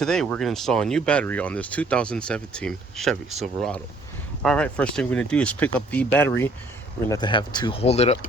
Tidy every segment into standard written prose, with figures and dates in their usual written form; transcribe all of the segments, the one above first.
today we're going to install a new battery on this 2017 Chevy Silverado. Alright, first thing we're going to do is pick up the battery. We're going to have to hold it up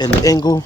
in the angle,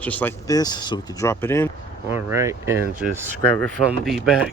just like this, so we can drop it in. Alright, and just grab it from the back,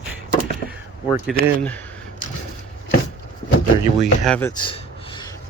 work it in. There we have it.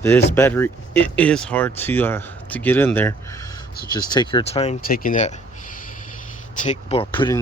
This battery, it is hard to get in there, so just take your time putting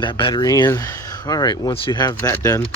that battery in. All right, once you have that done,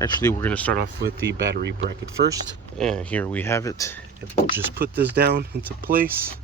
actually we're going to start off with the battery bracket first, and here we have it. We'll just put this down into place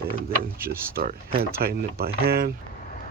and then just start hand tightening it by hand.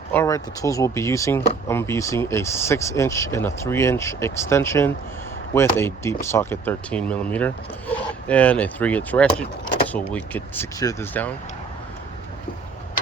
All right, the tools we'll be using, I'm going to be using a 6-inch and a 3-inch extension with a deep socket 13mm and a 3/8 ratchet, so we could secure this down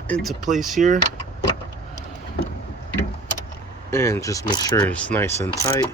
into place here. And just make sure it's nice and tight.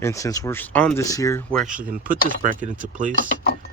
And since we're on this here, we're actually going to put this bracket into place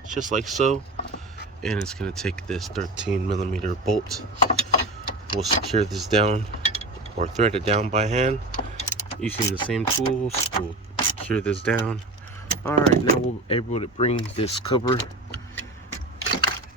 just like so, and it's going to take this 13mm bolt. We'll secure this down or thread it down by hand using the same tools. We'll secure this down. All right, now we'll be able to bring this cover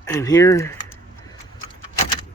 in here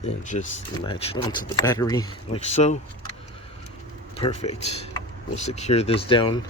and just latch it onto the battery like so. Perfect. We'll secure this down.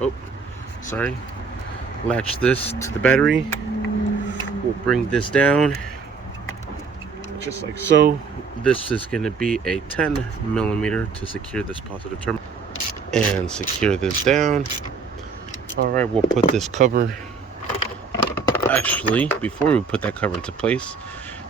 Oh, sorry. Latch this to the battery. We'll bring this down just like so. This is going to be a 10mm to secure this positive terminal, and secure this down. All right, we'll put this cover. Actually, before we put that cover into place,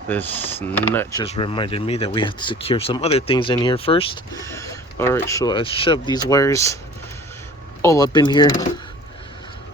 this nut just reminded me that we have to secure some other things in here first. All right, so I shoved these wires all up in here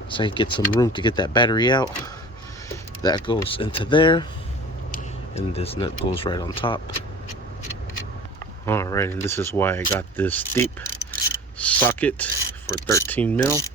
so I get some room to get that battery out. That goes into there, and this nut goes right on top. All right, and this is why I got this deep socket for 13mm,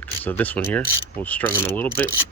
because of this one here was struggling a little bit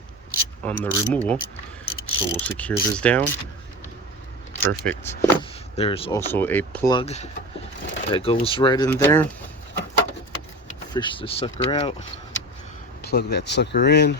on the removal. So we'll secure this down. Perfect. There's also a plug that goes right in there. Fish this sucker out, plug that sucker in.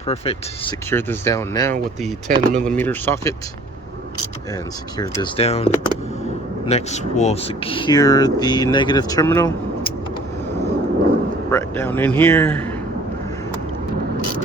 Perfect. Secure this down now with the 10mm socket and secure this down. Next, we'll secure the negative terminal right down in here,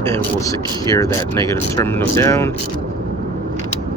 and we'll secure that negative terminal down.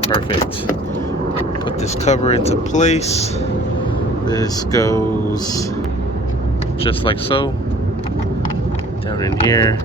Perfect. Put this cover into place. This goes just like so, down in here.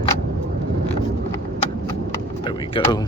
There we go.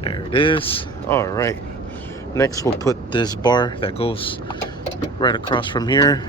There it is. All right, next we'll put this bar that goes right across from here,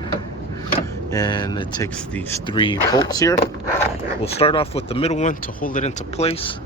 and it takes these 3 bolts here. We'll start off with the middle one to hold it into place.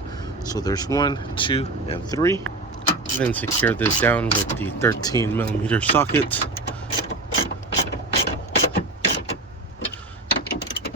So there's 1, 2, and 3. Then secure this down with the 13mm socket.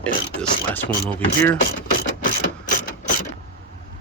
And this last one over here.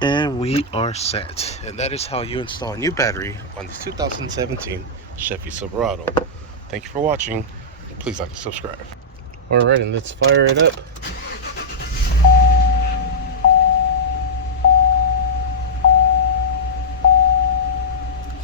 And we are set. And that is how you install a new battery on this 2017 Chevy Silverado. Thank you for watching. Please like and subscribe. Alright, and let's fire it up.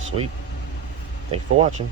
Sweet. Thanks for watching.